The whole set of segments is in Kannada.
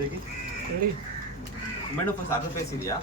ರೆಡಿ ಮೆನು ಫಸ್ಟ್ ಅರ್ಧ ಪೇಸ್ ಇದೆಯಾ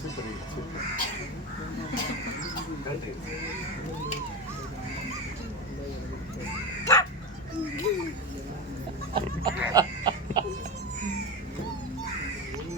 ಸೂಪರ್ ಇದೆ ಸೂಪರ್ ಕಂಟ್ರಿ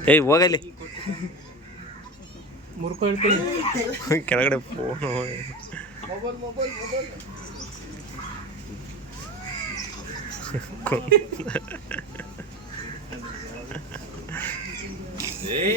ಏಯ್ ಹೋಗಲಿ ಮುರ್ಕೊ ಹೇಳ್ತೀನಿ ಕೆಳಗಡೆ ಫೋನು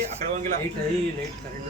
ಆ ಕಡೆ ಹೋಗಿಲ್ಲ light current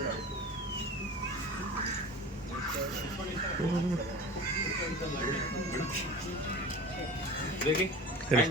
ready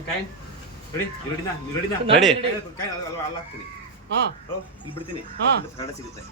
coin ready ರೆಡಿನಾ ರೆಡಿ ಕಾಯಿನ್ ಅಲ್ಲಿ ಹಾಕ್ತೀನಿ ಹಾ ರೋ ಇಲ್ಲಿ ಬಿಡ್ತೀನಿ ಹಾ ಕನ್ನಡ ಸಿಗುತ್ತೆ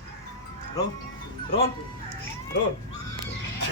ರೋಲ್ ರೋಲ್ ರೋಲ್